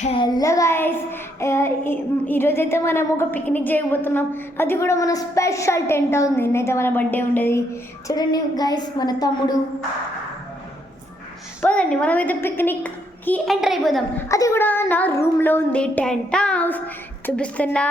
Hello guys, ఈరోజైతే మనం ఒక పిక్నిక్ చేయబోతున్నాం. అది కూడా మన స్పెషల్ టెంట్ హౌస్. నిన్నైతే మన బర్త్డే ఉండేది. చూడండి గాయస్, మన తమ్ముడు. పదండి మనమైతే పిక్నిక్కి ఎంటర్ అయిపోదాం. అది కూడా నా రూమ్లో ఉంది టెంట్ హౌస్. చూపిస్తున్నా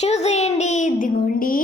చూసేయండి. ఇదిగోండి,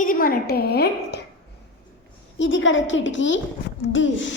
ఇది మన టెంట్. ఇది ఇక్కడ కిటికీ, డిష్.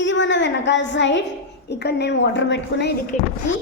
ఇది మన వెనకాల సైడ్. ఇక్కడ నేను వాటర్ పెట్టుకున్నా. ఇది కిటికీ.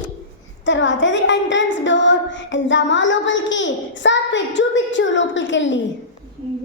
తర్వాత ఇది ఎంట్రన్స్ డోర్. వెళ్దామా లోపలికి? సాత్విక్ చూపించు లోపలికి వెళ్ళి.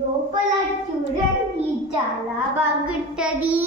లోపల చూడండి, చాలా బాగుంటుంది.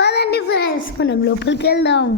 పదండి ఫ్రెండ్స్, మనం లోపలికి వెళ్దాం.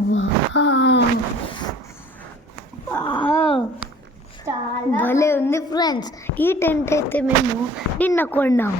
భలే ఉంది ఫ్రెండ్స్. ఈ టెంట్ అయితే మేము నిన్న కొన్నాం.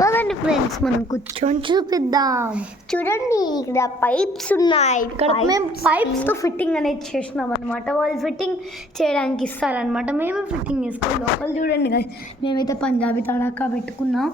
పదండి ఫ్రెండ్స్, మనం కూర్చొని చూపిద్దాం. చూడండి, ఇక్కడ పైప్స్ ఉన్నాయి. ఇక్కడ మేము పైప్స్తో ఫిట్టింగ్ అనేది చేసినాం అనమాట. వాళ్ళు ఫిట్టింగ్ చేయడానికి ఇస్తారనమాట. మేమే ఫిట్టింగ్ చేసుకోవాలి. లోపల చూడండి guys, మేమైతే పంజాబీ తడాకా పెట్టుకున్నాం.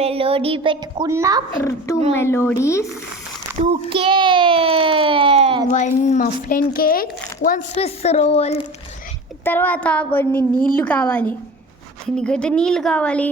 మెలోడీ పెట్టుకున్నాం. 2 melodies, 2 cake, 1 muffin cake, 1 Swiss roll. తర్వాత కొన్ని నీళ్లు కావాలి. దీనికైతే నీళ్ళు కావాలి.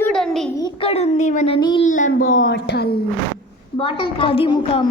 చూడండి, ఇక్కడ ఉంది మన నీళ్ళ బాటిల్. అది ముఖం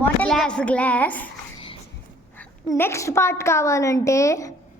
బాటిల్, గ్లాస్. నెక్స్ట్ పార్ట్ కావాలంటే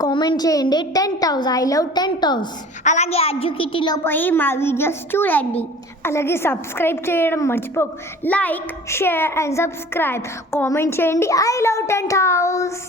కామెంట్ చేయండి. Tent house, I love tent house. అలాగే అడ్జుకిటీలో పోయి మా వీడియోస్ చూడండి. అలాగే సబ్స్క్రైబ్ చేయడం మర్చిపోకు. Like, share and subscribe. Comment చేయండి. I love tent house.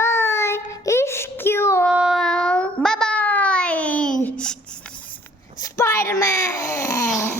Bye. ఇష్క్ you all. Bye bye. Spider-Man!